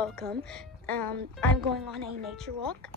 welcome. I'm going on a nature walk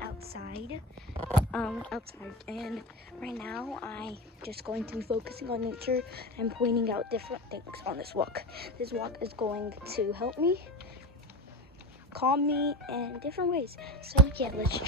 outside, and right now I'm just going to be focusing on nature and pointing out different things on this walk. This walk is going to help me, calm me in different ways. So yeah, let's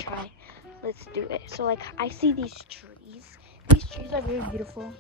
do it. So like I see these trees. These trees are very beautiful.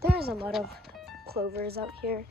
There is a lot of clovers out here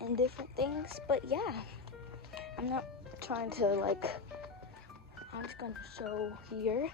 and different things, but yeah, I'm not trying to I'm just gonna show here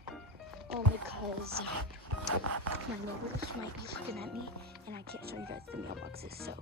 because my neighbors might be looking at me and I can't show you guys the mailboxes. So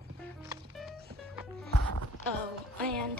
and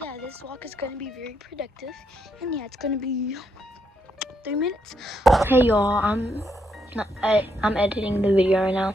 yeah, this walk is gonna be very productive, and yeah, it's gonna be 3 minutes. Hey y'all, I'm editing the video right now.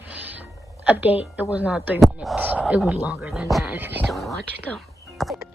Update, it was not 3 minutes. It was longer than that if you still want to watch it though. Like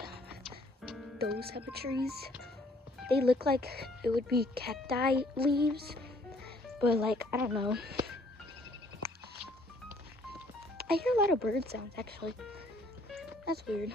those type of trees, they look like it would be cacti leaves, but like, I don't know. I hear a lot of bird sounds actually. That's weird.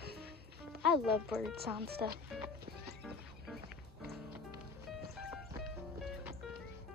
I love bird sound stuff.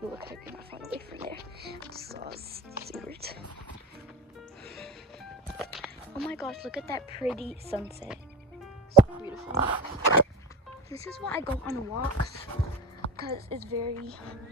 Look, I get my phone away from there. I just saw a secret. Oh my gosh, look at that pretty sunset. So beautiful. This is why I go on walks, because it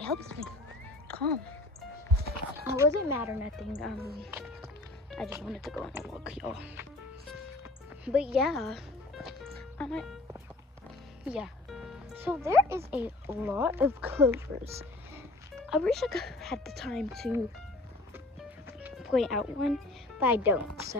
helps me calm. I wasn't mad or nothing. I just wanted to go on a walk, y'all. But yeah, so there is a lot of clovers. I wish I had the time to point out one, but I don't, so.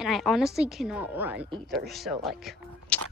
And I honestly cannot run either, so like,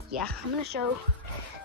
yeah, I'm gonna show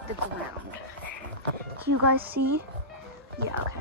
the ground. Do you guys see? Yeah, okay.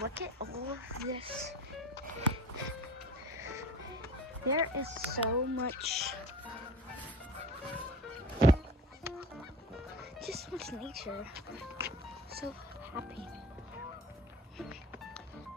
Look at all of this. There is so much, just so much nature. So happy.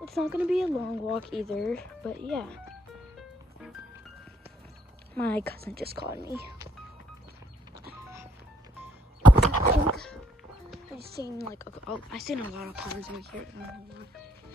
It's not gonna be a long walk either, but yeah. My cousin just called me. I think I've seen I've seen a lot of cars over here.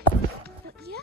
But yeah.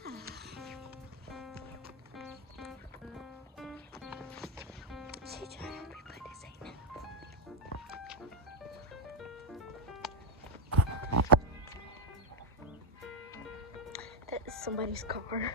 That is somebody's car.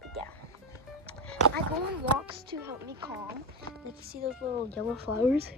But yeah, I go on walks to help me calm. Like, you see those little yellow flowers?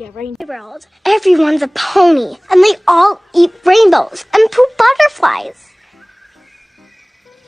Yeah, right in World, everyone's a pony, and they all eat rainbows and poop butterflies.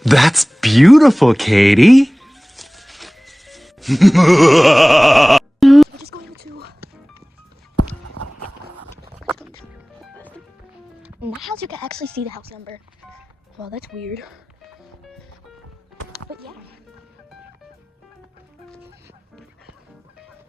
That's beautiful, Katie. I'm just going to in that house you can actually see the house number. Well, that's weird. But yeah.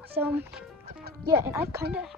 So yeah, and I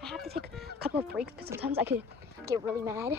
have to take a couple of breaks because sometimes I could get really mad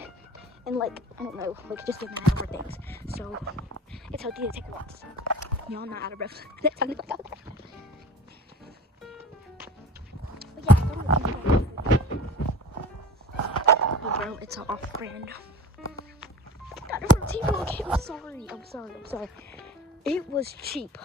and I don't know, just get mad over things. So it's healthy to take walks. Y'all not out of breath. Next time, but yeah, oh bro, it's an off-brand. Got a table. Okay, I'm sorry. It was cheap.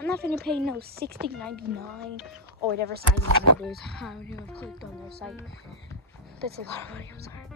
I'm not gonna pay no $60.99 or whatever size it is. I haven't even clicked on their site. That's a lot of money, I'm sorry.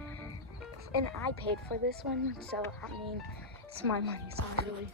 And I paid for this one, so I mean, it's my money, so I really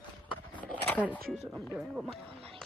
gotta choose what I'm doing with my own money.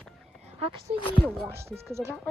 I actually need to wash this because I got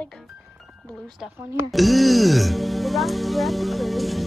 blue stuff on here. We're at the crib,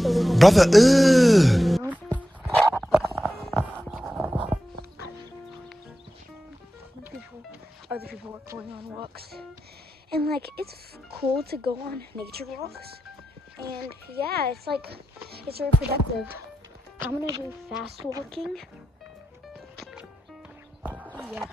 so we're Brother, Other people are going on walks, and it's cool to go on nature walks, and yeah, it's very productive. I'm gonna do fast walking. Yeah.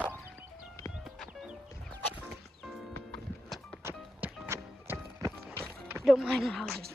Don't mind the houses.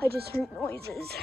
I just heard noises.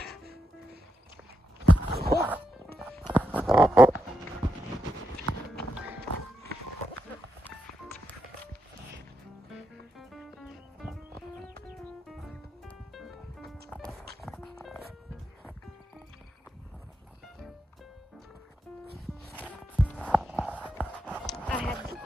Yeah.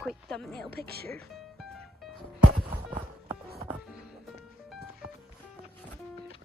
quick thumbnail picture.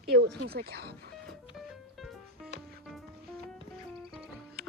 Ew, it smells like.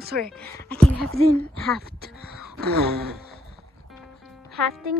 Sorry, I keep having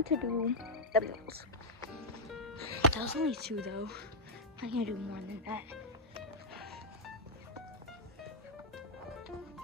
to do thumbnails. That was only 2 though. I'm gonna do more than that.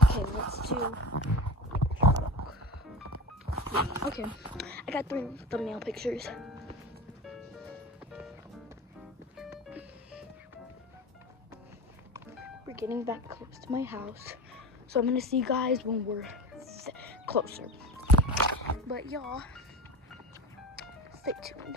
Okay, let's do. Okay, I got 3 thumbnail pictures. We're getting back close to my house, so I'm gonna see you guys when we're closer. But y'all, stay tuned.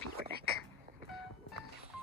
Be right back.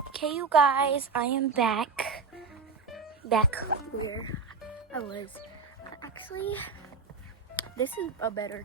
Okay, you guys, I am back where I was. Actually, this is a better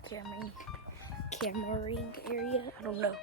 cameraing area. I don't know.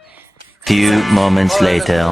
Few moments later.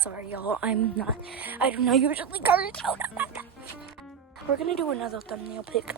Sorry, y'all. I do not usually curse out. We're gonna do another thumbnail pic.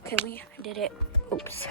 Okay, we did it. Oops.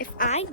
If I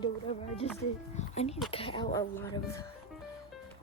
do whatever I just did, I need to cut out a lot of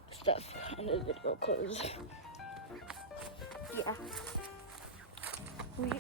stuff in the video, cause yeah. We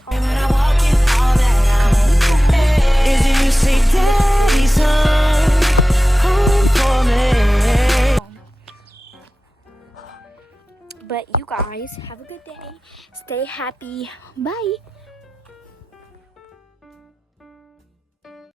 But you guys have a good day. Stay happy. Bye.